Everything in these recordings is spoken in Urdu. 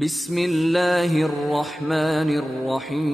بسم اللہ الرحمن الرحیم۔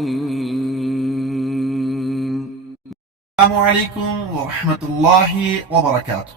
السلام علیکم ورحمۃ اللہ وبرکاتہ۔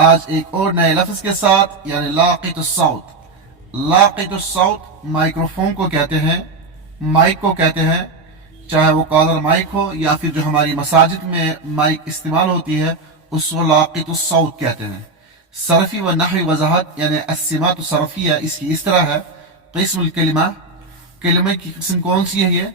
آج ایک اور نئے لفظ کے ساتھ یعنی لاقط الصوت۔ لاقط الصوت مائکروفون کو کہتے ہیں، مائک کو کہتے ہیں، چاہے وہ کالر مائک ہو یا پھر جو ہماری مساجد میں مائک استعمال ہوتی ہے اس کو لاقط الصوت کہتے ہیں۔ صرفی و نحوی وضاحت یعنی السمات الصرفیہ اس کی اس طرح ہے۔ قسم الکلمہ، کلمے کی قسم کون سی ہے؟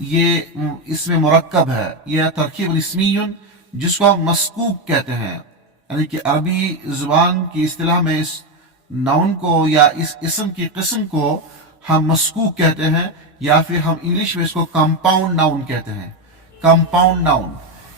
یہ اس میں مرکب ہے، یہ ترکیب اسمی جس کو ہم مسکوک کہتے ہیں، یعنی کہ عربی زبان کی اصطلاح میں اس ناؤن کو یا اس اسم کی قسم کو ہم مسکوک کہتے ہیں، یا پھر ہم انگلش میں اس کو کمپاؤنڈ ناؤن کہتے ہیں۔ کمپاؤنڈ ناؤن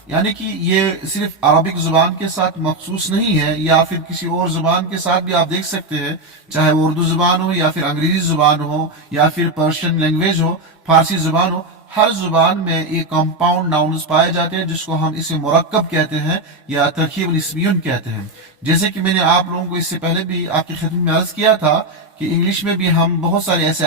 یعنی کہ یہ صرف عربک زبان کے ساتھ مخصوص نہیں ہے، یا پھر کسی اور زبان کے ساتھ بھی آپ دیکھ سکتے ہیں، چاہے وہ اردو زبان ہو یا پھر انگریزی زبان ہو یا پھر پرشین لینگویج ہو، فارسی زبان ہو، ہر زبان میں یہ کمپاؤنڈ ناؤنز پائے جاتے ہیں جس کو ہم اسے مرکب کہتے ہیں یا ترکیب الاسمیون کہتے ہیں۔ جیسے کہ میں نے آپ لوگوں کو اس سے پہلے بھی آپ کی خدمت میں عرض کیا تھا کہ انگلش میں بھی ہم بہت سارے ایسے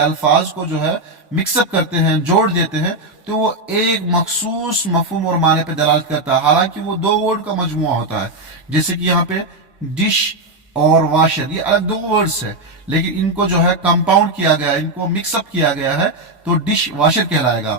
الفاظ کو جو ہے مکس اپ کرتے ہیں، جوڑ دیتے ہیں، تو وہ ایک مخصوص مفہوم اور معنی پہ دلالت کرتا ہے، حالانکہ وہ دو ورڈ کا مجموعہ ہوتا ہے۔ جیسے کہ یہاں پہ ڈش اور واشر، یہ الگ دو ورڈز ہے، لیکن ان کو جو ہے کمپاؤنڈ کیا گیا ہے، ان کو مکس اپ کیا گیا ہے تو ڈش واشر کہلائے گا۔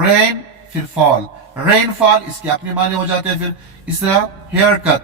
رین پھر فال، رین فال اس کے اپنے معنی ہو جاتے ہیں۔ پھر اس طرح ہیئر کٹ،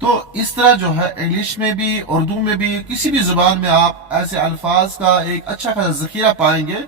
تو اس طرح جو ہے انگلش میں بھی، اردو میں بھی، کسی بھی زبان میں آپ ایسے الفاظ کا ایک اچھا خاصا ذخیرہ پائیں گے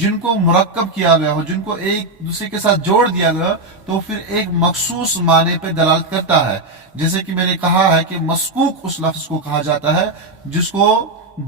جن کو مرکب کیا گیا ہو، جن کو ایک دوسرے کے ساتھ جوڑ دیا گیا تو پھر ایک مخصوص معنی پہ دلالت کرتا ہے۔ جیسے کہ میں نے کہا ہے کہ مسکوک اس لفظ کو کہا جاتا ہے جس کو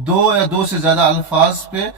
دو یا دو سے زیادہ الفاظ پہ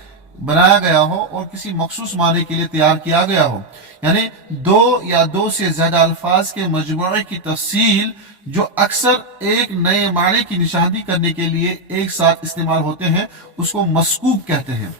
بنایا گیا ہو اور کسی مخصوص معنی کے لیے تیار کیا گیا ہو، یعنی دو یا دو سے زیادہ الفاظ کے مجموعے کی تفصیل جو اکثر ایک نئے معنی کی نشاندہی کرنے کے لیے ایک ساتھ استعمال ہوتے ہیں اس کو مسکوک کہتے ہیں۔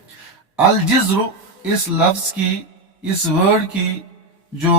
الجزر اس لفظ کی، اس ورڈ کی جو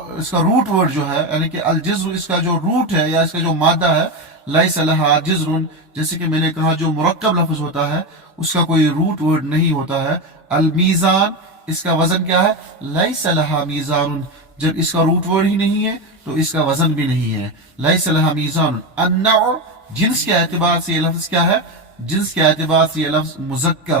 اس کا روٹ ورڈ جو ہے، یعنی کہ الجزر اس کا جو روٹ ہے یا اس کا جو مادہ ہے، لیس لہا جزر، جیسے کہ میں نے کہا جو مرکب لفظ ہوتا ہے اس کا کوئی روٹ ورڈ نہیں ہوتا ہے۔ المیزان اس کا وزن کیا ہے؟ لیس لہا میزان، جب اس کا روٹ ورڈ ہی نہیں ہے تو اس کا وزن بھی نہیں ہے، لیس لہا میزان۔ النوع جنس کے اعتبار سے یہ لفظ کیا ہے؟ جنس کے اعتبار سے یہ لفظ مذکر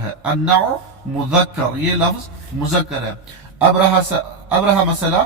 ہے، النوع مذکر، یہ لفظ مذکر ہے۔ اب رہا مسئلہ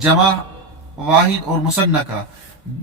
جمع واحد اور مثنیٰ کا،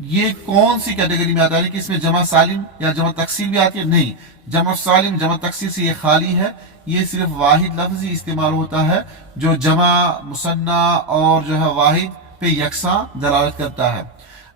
یہ کون سی کیٹیگری میں آتا ہے کہ اس میں جمع سالم یا جمع تکسیر بھی آتی ہے؟ نہیں، جمع سالم جمع تکسیر سے یہ خالی ہے، یہ صرف واحد لفظ ہی استعمال ہوتا ہے جو جمع مثنیٰ اور جو ہے واحد پہ یکساں دلالت کرتا ہے۔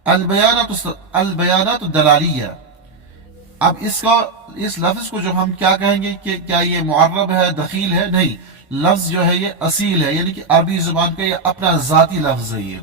البیانات الدلالیہ، اب اس لفظ کو جو ہم کیا کہیں گے کہ کیا یہ معرب ہے، دخیل ہے؟ نہیں، لفظ جو ہے یہ اصیل ہے، یعنی کہ عربی زبان کا یہ اپنا ذاتی لفظ ہے یہ۔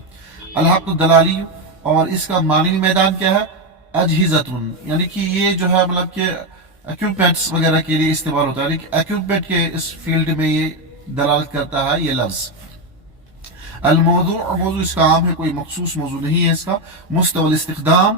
الحق الدلالی، اور اس کا معنی میدان کیا ہے؟ اجہزۃ، یعنی کہ یہ جو ہے مطلب کہ ایکوپمنٹس وغیرہ کے لیے استعمال ہوتا ہے، یعنی کہ ایکوپمنٹ کے اس فیلڈ میں یہ دلالت کرتا ہے یہ لفظ۔ الموضوع، موضوع اس کا عام ہے، کوئی مخصوص موضوع نہیں ہے اس کا۔ مستوى الاستخدام،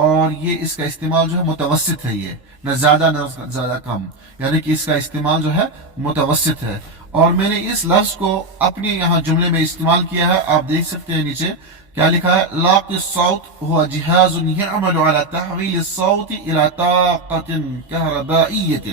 اور یہ اس کا استعمال جو ہے متوسط ہے، یہ نہ زیادہ نہ زیادہ کم، یعنی کہ اس کا استعمال جو ہے متوسط ہے۔ اور میں نے اس لفظ کو اپنے یہاں جملے میں استعمال کیا ہے، آپ دیکھ سکتے ہیں نیچے کیا لکھا ہے؟ لاقط الصوت هو جهاز يعمل على تحويل الصوت الى طاقة كهربائية۔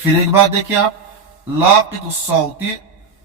پھر ایک بات دیکھیں آپ، لاقط الصوت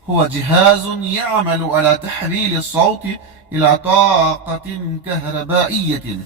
هو جهاز يعمل على تحويل الصوت الى طاقة كهربائية،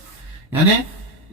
یعنی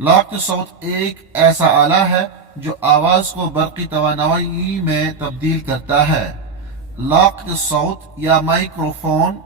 لاقط الصوت ایک ایسا آلہ ہے جو آواز کو برقی توانائی میں تبدیل کرتا ہے۔ لاقط الصوت یا مائکروفون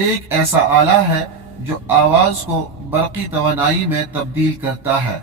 ایک ایسا آلہ ہے جو آواز کو برقی توانائی میں تبدیل کرتا ہے۔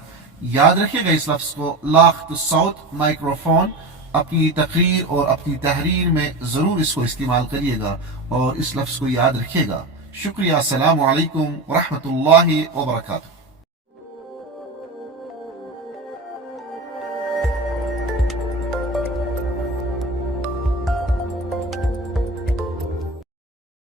یاد رکھیے گا اس لفظ کو، لاقط الصوت مائکروفون، اپنی تقریر اور اپنی تحریر میں ضرور اس کو استعمال کریے گا اور اس لفظ کو یاد رکھیے گا۔ شکریہ، السلام علیکم ورحمۃ اللہ وبرکاتہ۔